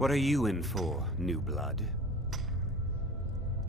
What are you in for, new blood?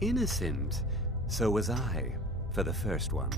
Innocent. So was I, for the first one.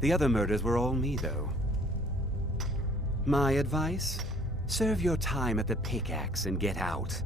The other murders were all me, though. My advice? Serve your time at the pickaxe and get out.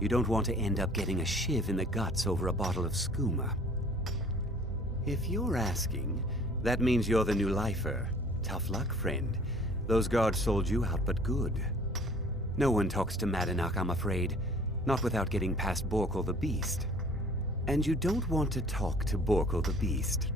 You don't want to end up getting a shiv in the guts over a bottle of skooma. If you're asking, that means you're the new lifer. Tough luck, friend. Those guards sold you out, but good. No one talks to Madanach, I'm afraid. Not without getting past Borkle the Beast. And you don't want to talk to Borkle the Beast.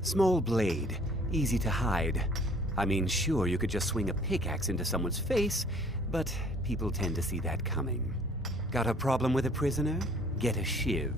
Small blade, easy to hide. I mean, sure, you could just swing a pickaxe into someone's face, but people tend to see that coming. Got a problem with a prisoner? Get a shiv.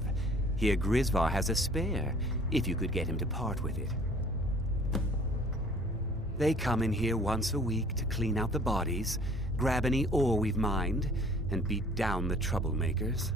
Here Grisvar has a spare, if you could get him to part with it. They come in here once a week to clean out the bodies, grab any ore we've mined, and beat down the troublemakers.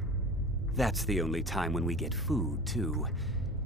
That's the only time when we get food, too.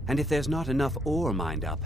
And if there's not enough ore mined up,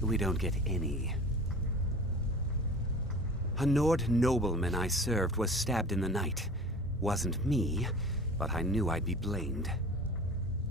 we don't get any. A Nord nobleman I served was stabbed in the night. Wasn't me, but I knew I'd be blamed.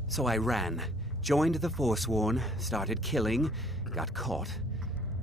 So I ran, joined the Forsworn, started killing, got caught.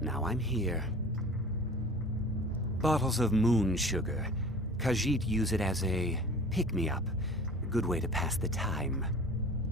Now I'm here. Bottles of moon sugar. Khajiit use it as a pick-me-up. A good way to pass the time.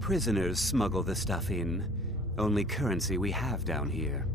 Prisoners smuggle the stuff in. Only currency we have down here.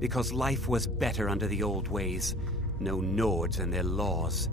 Because life was better under the old ways. No Nords and their laws.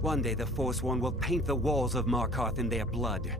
One day the Forsworn will paint the walls of Markarth in their blood.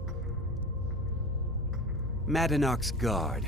Madanach's guard.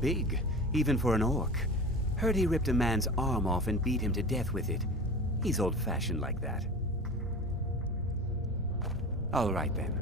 Big, even for an orc. Heard he ripped a man's arm off and beat him to death with it. He's old-fashioned like that. All right, then.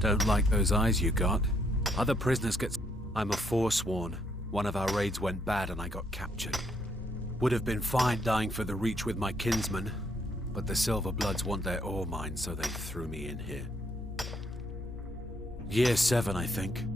Don't like those eyes you got. Other prisoners get... I'm a Forsworn. One of our raids went bad and I got captured. Would have been fine dying for the Reach with my kinsmen, but the Silverbloods want their ore mine, so they threw me in here. Year 7, I think.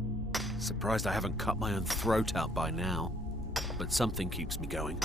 Surprised I haven't cut my own throat out by now, but something keeps me going.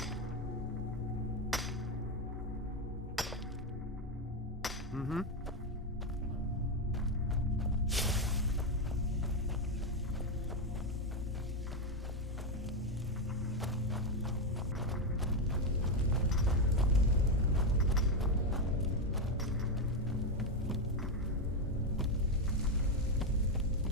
Mm-hmm.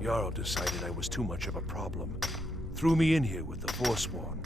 Jarl decided I was too much of a problem. Threw me in here with the Forsworn.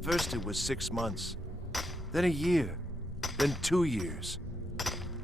First it was 6 months, then a year, then 2 years.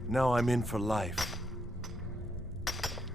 Now I'm in for life.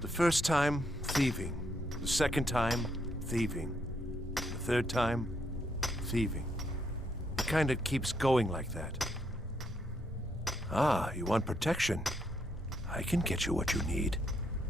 The first time, thieving. The second time, thieving. The third time, thieving. It kinda keeps going like that. Ah, you want protection? I can get you what you need.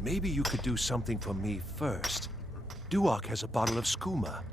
Maybe you could do something for me first. Duak has a bottle of skooma.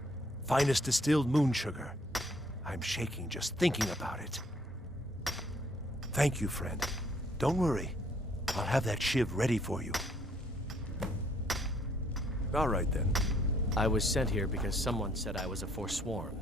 Finest distilled moon sugar. I'm shaking just thinking about it. Thank you, friend. Don't worry. I'll have that shiv ready for you. All right, then. I was sent here because someone said I was a Forsworn.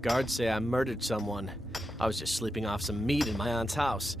Guards say I murdered someone. I was just sleeping off some meat in my aunt's house.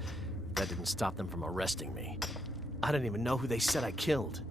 That didn't stop them from arresting me. I didn't even know who they said I killed.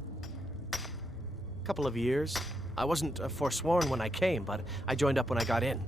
Couple of years. I wasn't Forsworn when I came, but I joined up when I got in.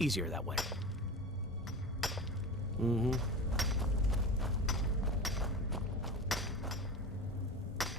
Easier that way. Mm-hmm.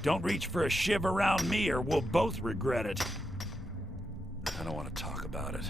Don't reach for a shiv around me or we'll both regret it. I don't want to talk about it.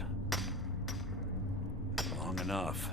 Long enough.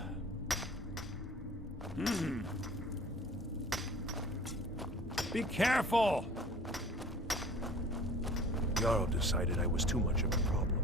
Be careful! Jarl decided I was too much of a problem.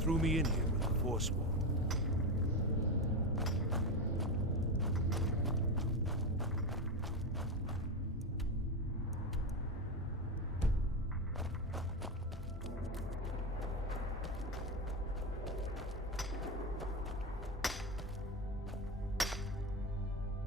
Threw me in here with Forsworn.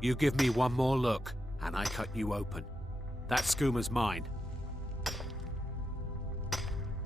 You give me one more look, and I cut you open. That skoomer's mine.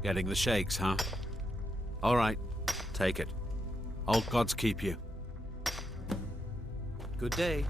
Getting the shakes, huh? All right, take it. Old gods keep you. Good day.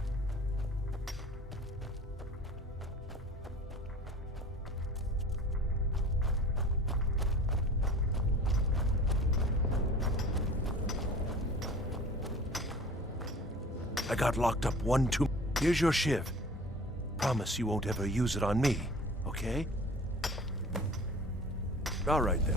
I got locked up one too. Here's your shiv. Promise you won't ever use it on me, okay? All right then.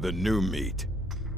The new meat.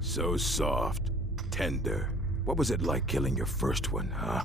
So soft, tender. What was it like killing your first one, huh?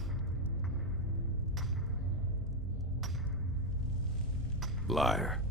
Liar.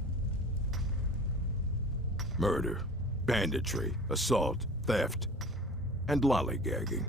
Murder, banditry, assault, theft, and lollygagging.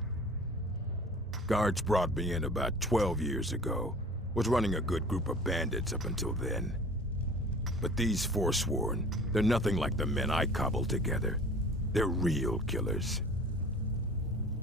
Guards brought me in about 12 years ago. Was running a good group of bandits up until then. But these Forsworn, they're nothing like the men I cobbled together. They're real killers.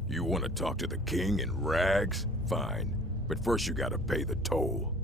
You want to talk to the king in rags? Fine. But first you gotta pay the toll.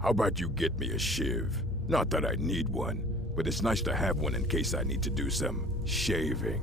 How about you get me a shiv? Not that I need one, but it's nice to have one in case I need to do some shaving.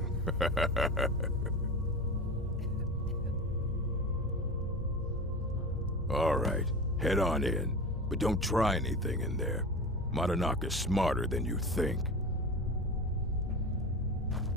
All right, head on in, but don't try anything in there. Madanach is smarter than you think.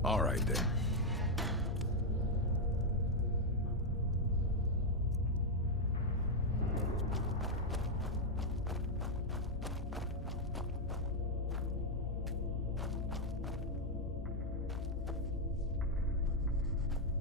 All right then.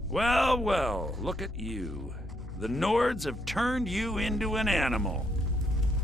Well, well, look at you. The Nords have turned you into an animal.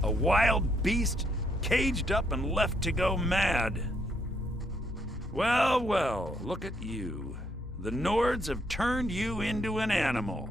A wild beast caged up and left to go mad. Well, well, look at you. The Nords have turned you into an animal.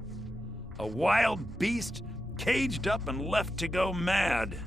A wild beast caged up and left to go mad.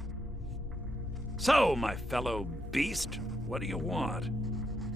So, my fellow beast, what do you want?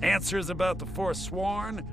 Answers about the Forsworn?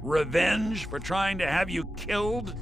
Revenge for trying to have you killed?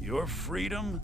Your freedom?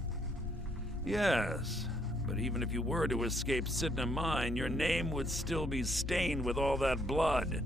Yes, but even if you were to escape Sidna Mine, your name would still be stained with all that blood.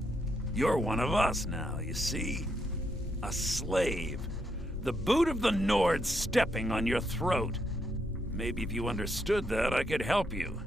You're one of us now, you see? A slave. The boot of the Nord stepping on your throat. Maybe if you understood that, I could help you.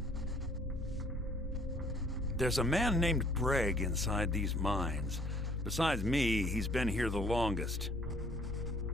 There's a man named Breg inside these mines. Besides me, he's been here the longest.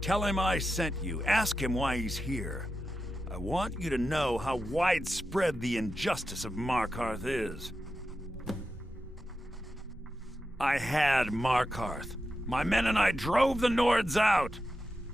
Tell him I sent you. Ask him why he's here. I want you to know how widespread the injustice of Markarth is. I had Markarth. My men and I drove the Nords out.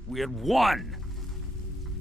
We had won.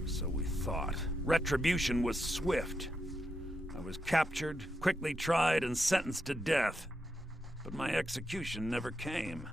So we thought. Retribution was swift. I was captured, quickly tried, and sentenced to death. But my execution never came.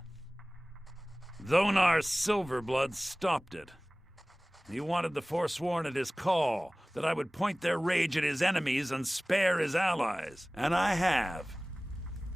Thonar Silverblood stopped it. He wanted the Forsworn at his call, that I would point their rage at his enemies and spare his allies. And I have.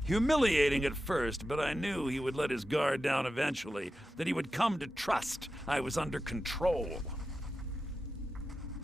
Humiliating at first, but I knew he would let his guard down eventually, that he would come to trust I was under control.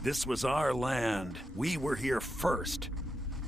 This was our land. We were here first.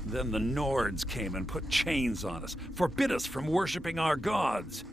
Then the Nords came and put chains on us, forbid us from worshiping our gods.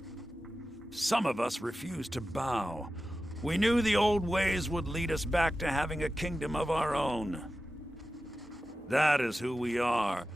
Some of us refused to bow. We knew the old ways would lead us back to having a kingdom of our own. That is who we are,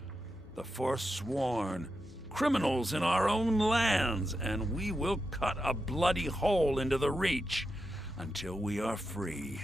the Forsworn, criminals in our own lands, and we will cut a bloody hole into the Reach until we are free.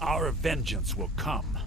Our vengeance will come.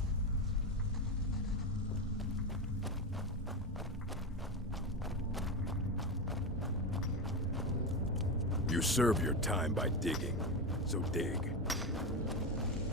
You serve your time by digging, so dig.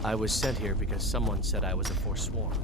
I was sent here because someone said I was a Forsworn.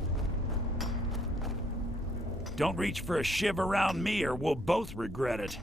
Don't reach for a shiv around me or we'll both regret it.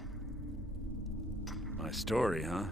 My story, huh?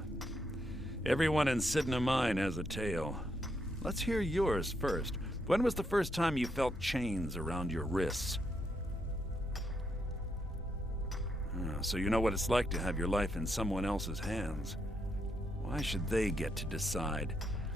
Everyone in Sidna Mine has a tale. Let's hear yours first. When was the first time you felt chains around your wrists? So you know what it's like to have your life in someone else's hands. Why should they get to decide?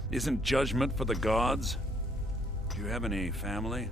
Isn't judgment for the gods? Do you have any family?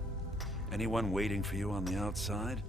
Anyone waiting for you on the outside?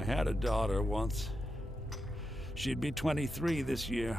I had a daughter once. She'd be 23 this year.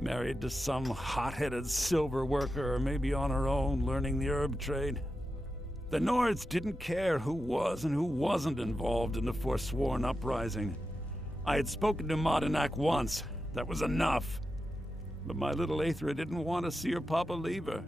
Married to some hot-headed silver worker, or maybe on her own, learning the herb trade. The Nords didn't care who was and who wasn't involved in the Forsworn uprising. I had spoken to Modinak once. That was enough. But my little Aethra didn't want to see her papa leave her.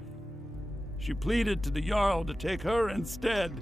She pleaded to the Jarl to take her instead.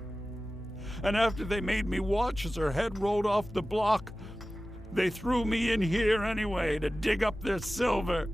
And after they made me watch as her head rolled off the block, they threw me in here anyway to dig up their silver.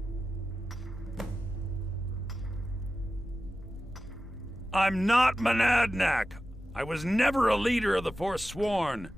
I'm not Monadnack. I was never a leader of the Forsworn.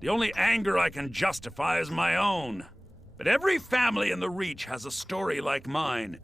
The only anger I can justify is my own. But every family in the Reach has a story like mine.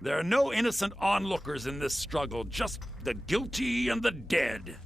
There are no innocent onlookers in this struggle, just the guilty and the dead.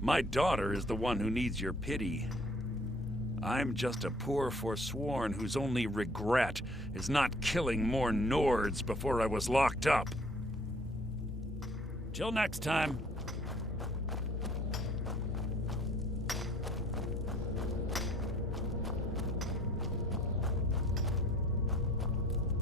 My daughter is the one who needs your pity. I'm just a poor Forsworn whose only regret is not killing more Nords before I was locked up. Till next time.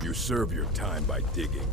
You serve your time by digging,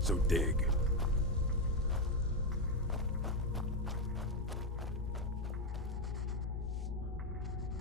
so dig.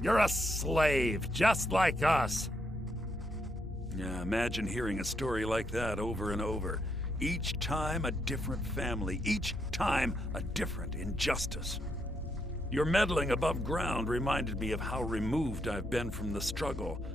You're a slave, just like us. Yeah, imagine hearing a story like that over and over. Each time a different family, each time a different injustice. Your meddling above ground reminded me of how removed I've been from the struggle.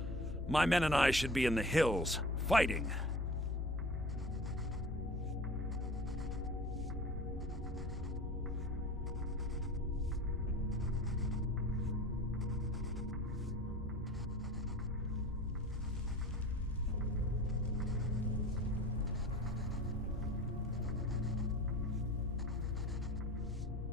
My men and I should be in the hills, fighting.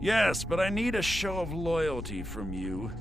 Yes, but I need a show of loyalty from you.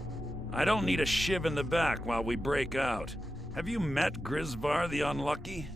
I don't need a shiv in the back while we break out. Have you met Grisvar the Unlucky?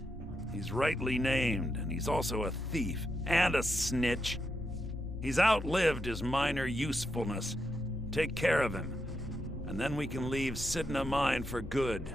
He's rightly named, and he's also a thief and a snitch. He's outlived his minor usefulness. Take care of him, and then we can leave Sidna Mine for good.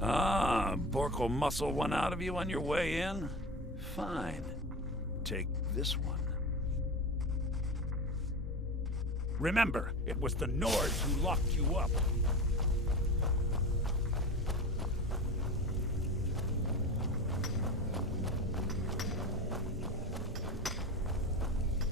Ah, Bork'll muscle one out of you on your way in? Fine. Take this one. Remember, it was the Nords who locked you up.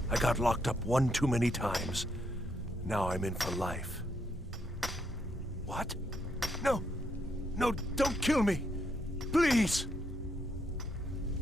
I got locked up one too many times. Now I'm in for life. What? No! No, don't kill me! Please!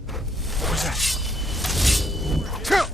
What was that? Kill!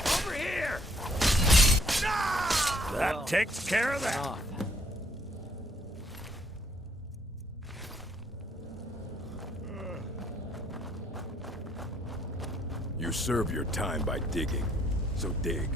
Over here! That takes care of that. You serve your time by digging, so dig.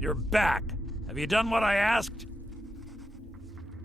You're back. Have you done what I asked?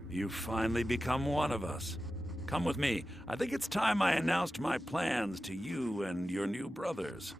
You've finally become one of us. Come with me. I think it's time I announced my plans to you and your new brothers.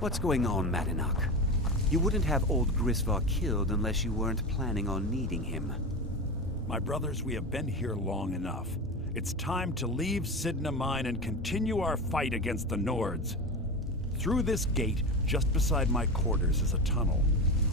What's going on, Madanach? You wouldn't have old Grisvar killed unless you weren't planning on needing him. My brothers, we have been here long enough. It's time to leave Sidna Mine and continue our fight against the Nords. Through this gate, just beside my quarters, is a tunnel.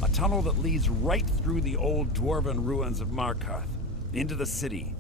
A tunnel that leads right through the old dwarven ruins of Markarth, into the city.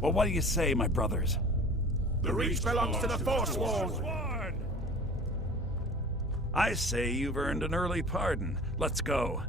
Well, what do you say, my brothers? The Reach belongs to the Forsworn! I say you've earned an early pardon. Let's go.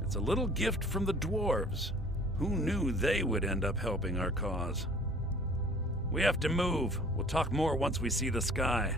It's a little gift from the dwarves. Who knew they would end up helping our cause? We have to move. We'll talk more once we see the sky.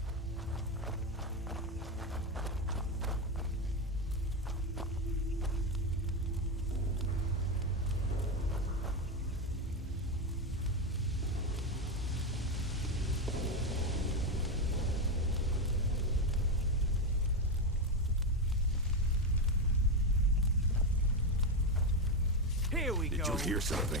Here we Did go. you hear something?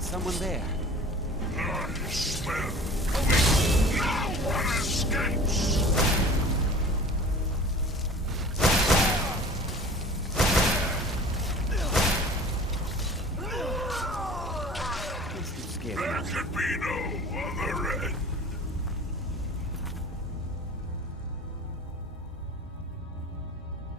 Someone there. I smell. No one escapes! There could be no other end.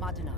Madanach,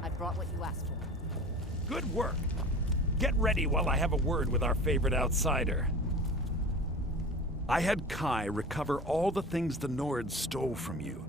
I brought what you asked for. Good work. Get ready while I have a word with our favorite outsider. I had Kai recover all the things the Nords stole from you.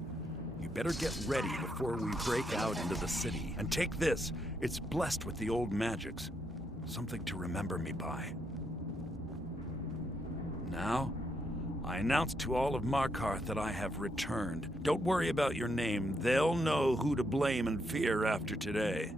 You better get ready before we break out into the city. And take this. It's blessed with the old magics. Something to remember me by. Now, I announce to all of Markarth that I have returned. Don't worry about your name. They'll know who to blame and fear after today.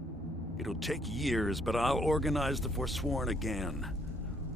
It'll take years, but I'll organize the Forsworn again.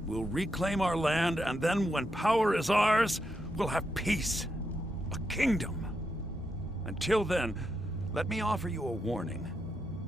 We'll reclaim our land, and then when power is ours, we'll have peace. A kingdom. Until then, let me offer you a warning.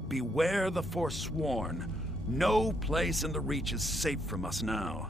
Beware the Forsworn. No place in the Reach is safe from us now.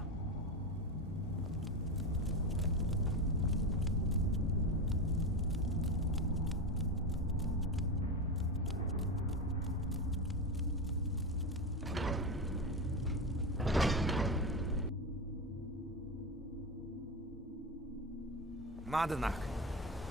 Madanak,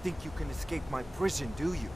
think you can escape my prison, do you?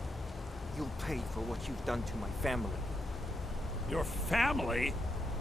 You'll pay for what you've done to my family. Your family?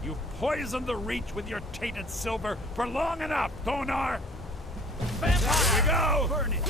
You've poisoned the Reach with your tainted silver for long enough, Thonar! Vampire! Here we go! Burn it!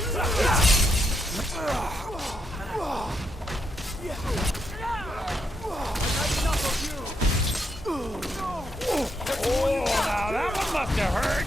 Oh, now that one must have hurt!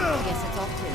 I guess it's all clear.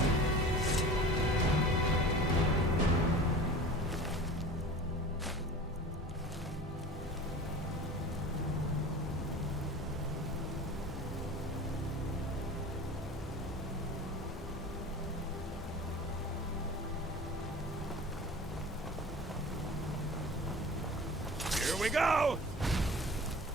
Here we go!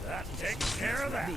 That takes care of that.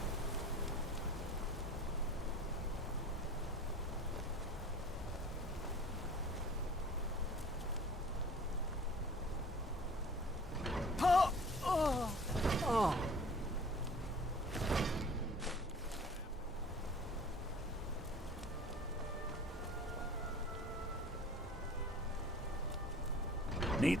Neat.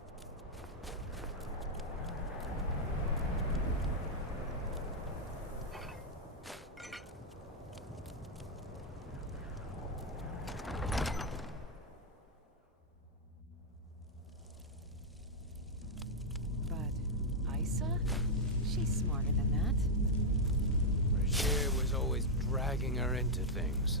dragging her into things.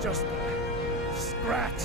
Just scratch.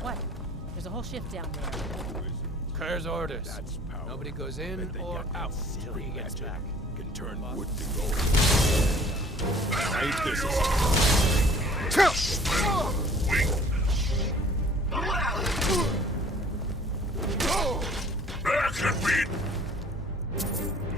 What? There's a whole shift down there. Kerr's orders. Nobody goes in or out till he gets back. Can turn wood to gold. Ain't this There can be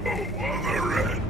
no other end.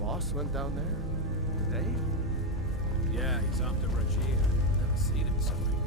Boss went down there today? Yeah, he's after Regina. Never seen him so angry.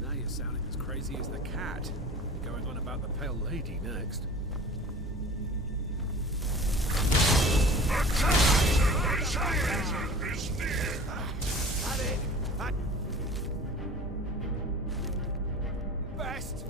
Now you're sounding as crazy as the cat. Going on about the Pale Lady next. Best.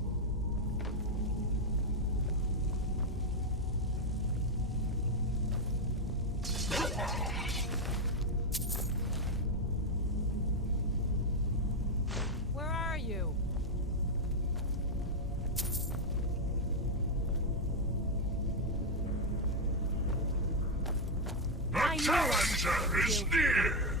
I knew challenger is near.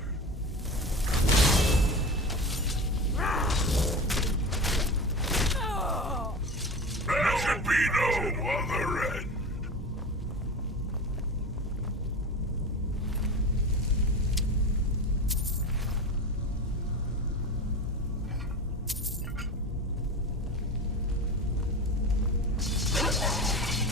There can be no other end.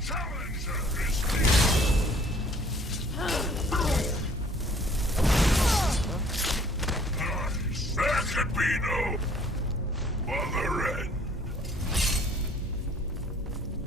Challenger is near. There can be no other end.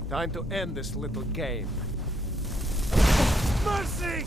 Time to end this little game. Mercy!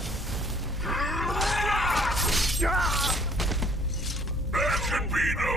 There can be no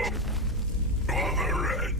other end.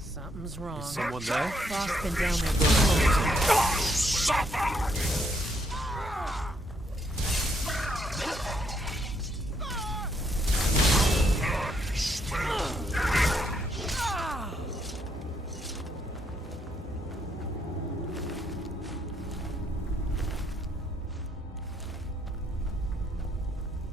Something's wrong. Someone there? Boss been down there for Suffer!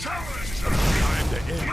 Challenger! Time to end.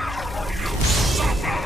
You suffer!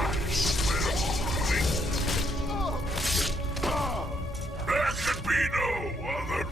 There can be no other end.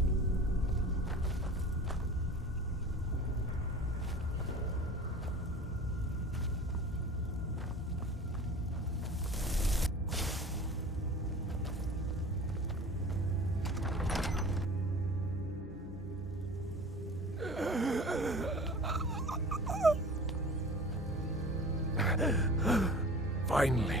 Finally,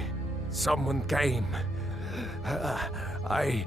someone came. The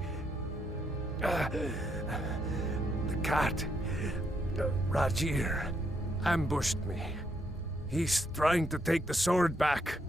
cat, Rajir, ambushed me. He's trying to take the sword back.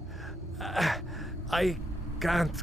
I can't.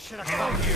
should have told you.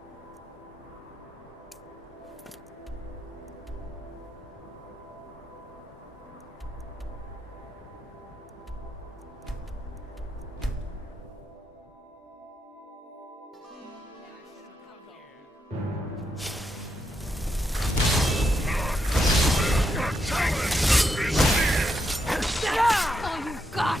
All you got!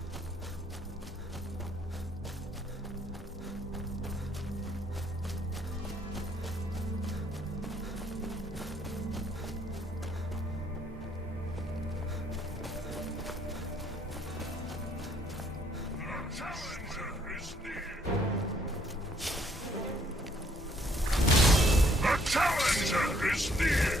Challenger is near!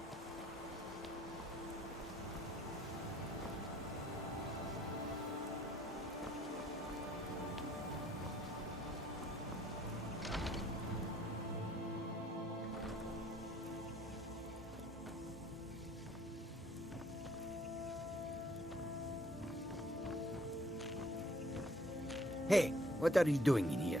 Hey, what are you doing in here?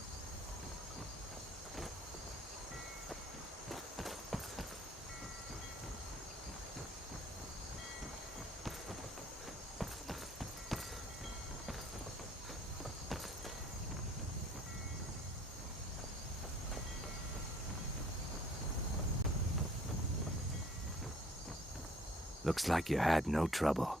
Looks like you had no trouble.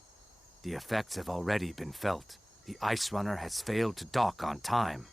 The effects have already been felt. The Ice Runner has failed to dock on time.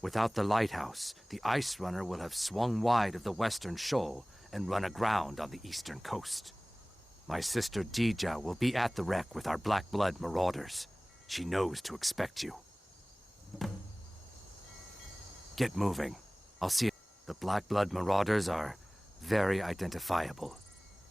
Without the lighthouse, the Ice Runner will have swung wide of the western shoal and run aground on the eastern coast. My sister Dija will be at the wreck with our Black Blood marauders. She knows to expect you. Get moving. I'll see. The Black Blood marauders are very identifiable.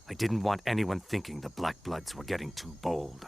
I didn't want anyone thinking the Black Bloods were getting too bold.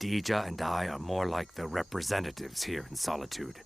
Dija and I are more like the representatives here in Solitude.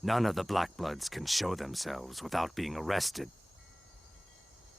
None of the Black Bloods can show themselves without being arrested.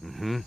Mm-hmm.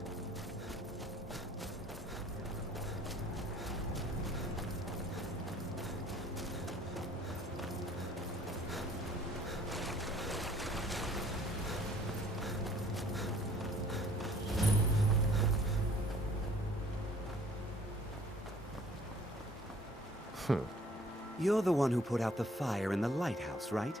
You're the one who put out the fire in the lighthouse, right?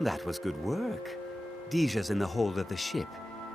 That was good work. Dija's in the hold of the ship.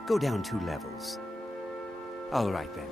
Go down 2 levels. All right, then.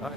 Hi.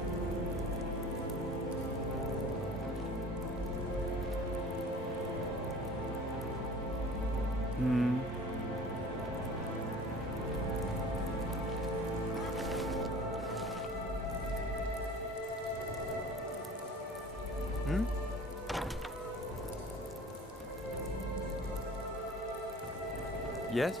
Yes?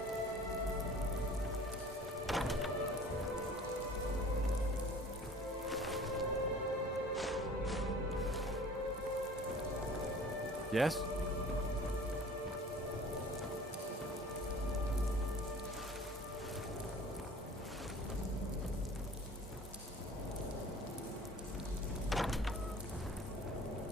Yes?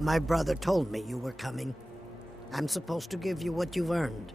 My brother told me you were coming. I'm supposed to give you what you've earned.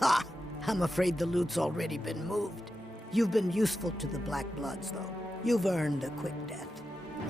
Ha! I'm afraid the loot's already been moved. You've been useful to the Black Bloods, though. You've earned a quick death.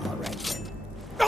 All right, then. The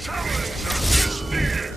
challenge is near.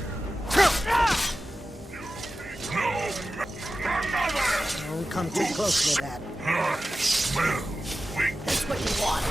Don't come too close to that. I smell weakness. That's what you want.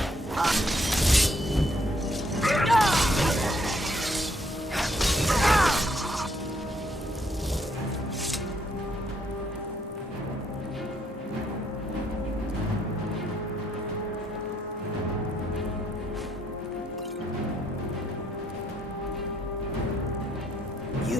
You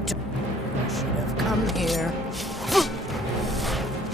should have come here.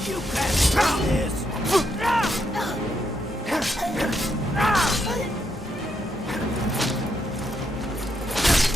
You can't stop this!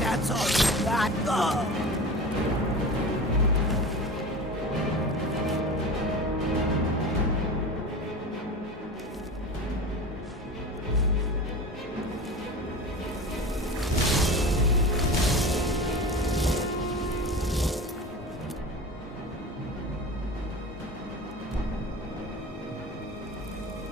That's all you got, go!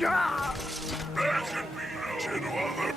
There can be no other.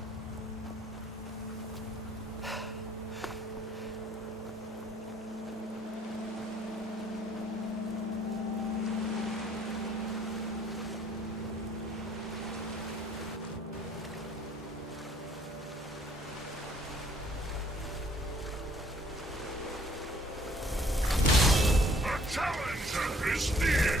Challenger is near.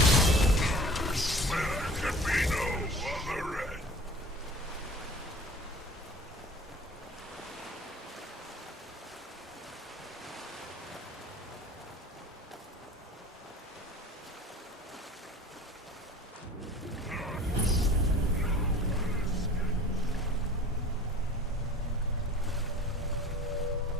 I swear there can be no other end.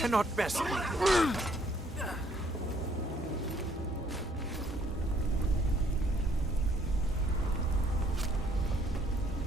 Cannot best me.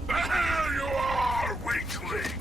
There you are, weakling!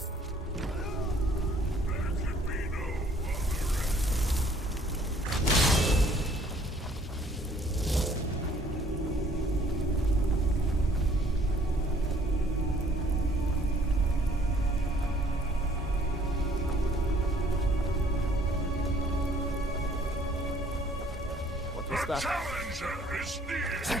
The challenger is near.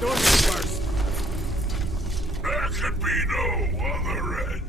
Door first. There could be no other end.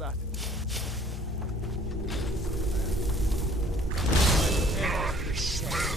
that? I smell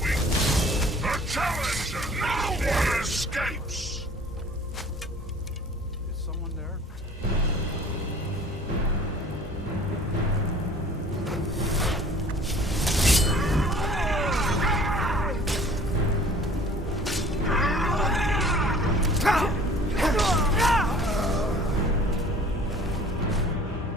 weakness. A challenger! No one escapes! Is someone there?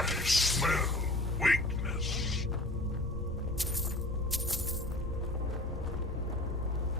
I smell weakness.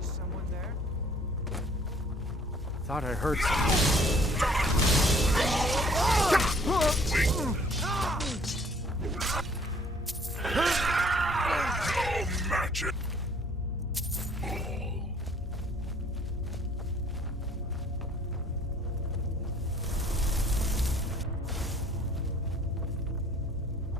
Is someone there? Thought I heard something.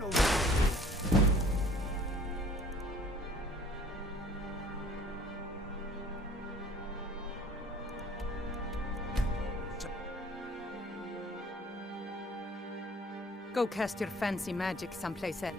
No magic. Go cast your fancy magic someplace else.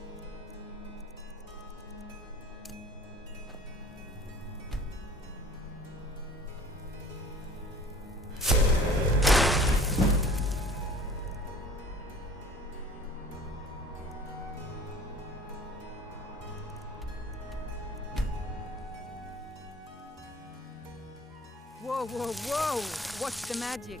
Whoa, whoa, whoa! What's the magic?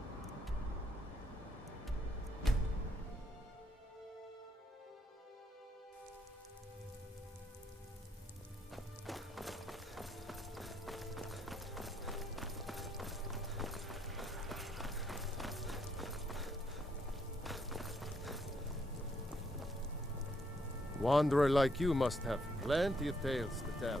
Wanderer like you must have plenty of tales to tell.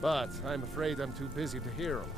But I'm afraid I'm too busy to hear them.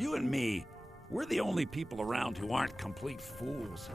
You and me, we're the only people around who aren't complete fools.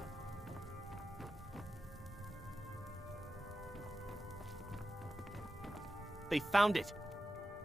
They found it!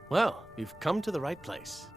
Well, you've come to the right place.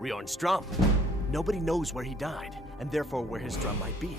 Riorn's drum. Nobody knows where he died, and therefore where his drum might be.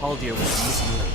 Haldir was a missing link.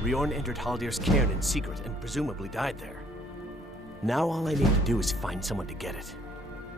Riorn entered Haldir's cairn in secret and presumably died there. Now all I need to do is find someone to get it.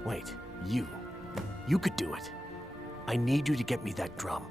Wait, you. You could do it. I need you to get me that drum.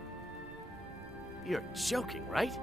You're joking, right?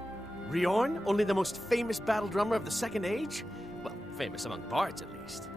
Riorn, only the most famous battle drummer of the Second Age? Well, famous among bards at least.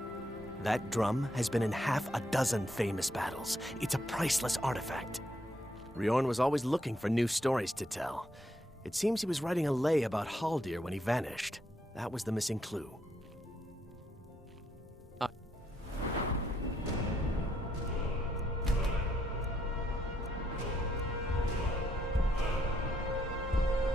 That drum has been in half a dozen famous battles. It's a priceless artifact. Riorn was always looking for new stories to tell. It seems he was writing a lay about Haldir when he vanished. That was the missing clue.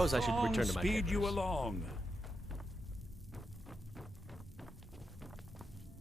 Suppose I should return to my Speed papers. you along.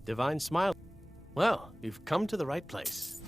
Divine smile. Well, you've come to the right place.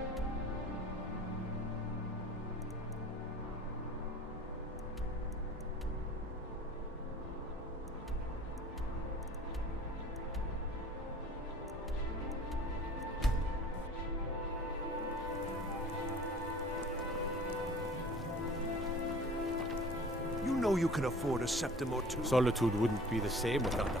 know you can afford a septim or two. Solitude wouldn't be the same without the...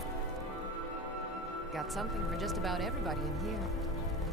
Got something for just about everybody in here.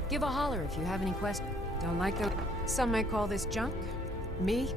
Give a holler if you have any questions. Don't like the... Some might call this junk. Me?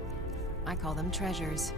I call them treasures.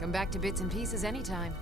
Come back to bits and pieces anytime.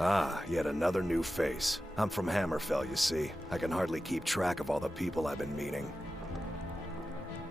Ah, yet another new face. I'm from Hammerfell, you see. I can hardly keep track of all the people I've been meeting.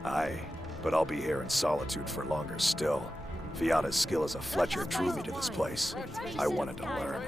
Aye, but I'll be here in solitude for longer still. Fiata's skill as a Fletcher drew me to this place. I wanted to learn.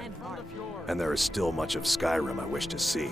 And there is still much of Skyrim I wish to see.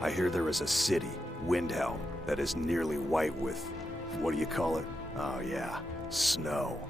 I hear there is a city, Windhelm, that is nearly white with... what do you call it? Oh yeah, snow.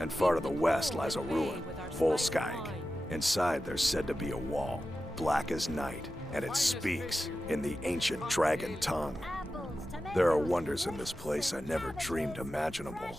And far to the west lies a ruin, Volskag. Inside there's said to be a wall, black as night, and it speaks in the ancient dragon tongue. There are wonders in this place I never dreamed imaginable.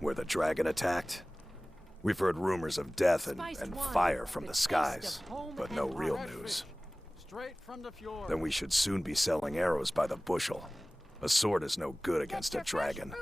Where the dragon attacked? We've heard rumors of death and fire from the skies, but no real news. Then we should soon be selling arrows by the bushel. A sword is no good against a dragon.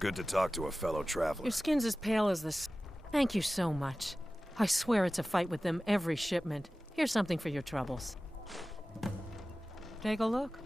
Good to talk to a fellow traveler. Your skin's as pale as this. Thank you so much. I swear it's a fight with them every shipment. Here's something for your troubles. Take a look.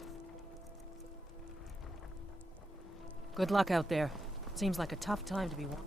Good luck out there. Seems like a tough time to be one.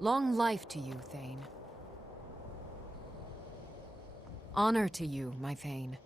Long life to you, Thane. Honor to you, my Thane.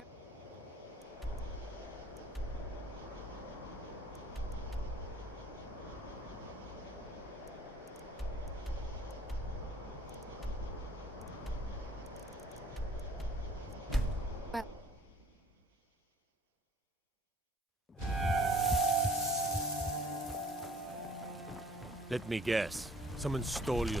Let me guess. Someone stole you.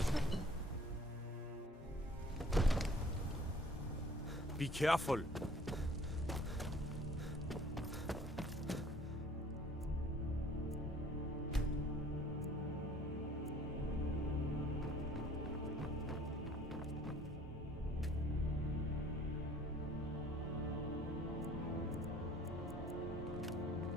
Be careful.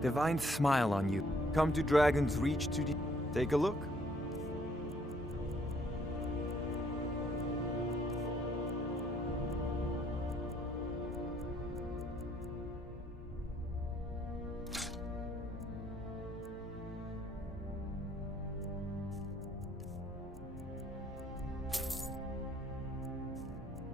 Divine smile on you. Come to Dragon's Reach to take a look.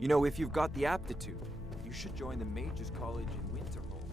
You know, if you've got the aptitude, you should join the Mages College in Winterhold.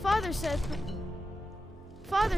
Father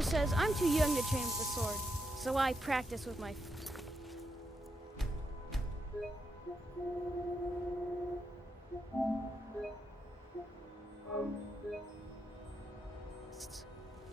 says I'm too young to train with the sword, so I practice with my...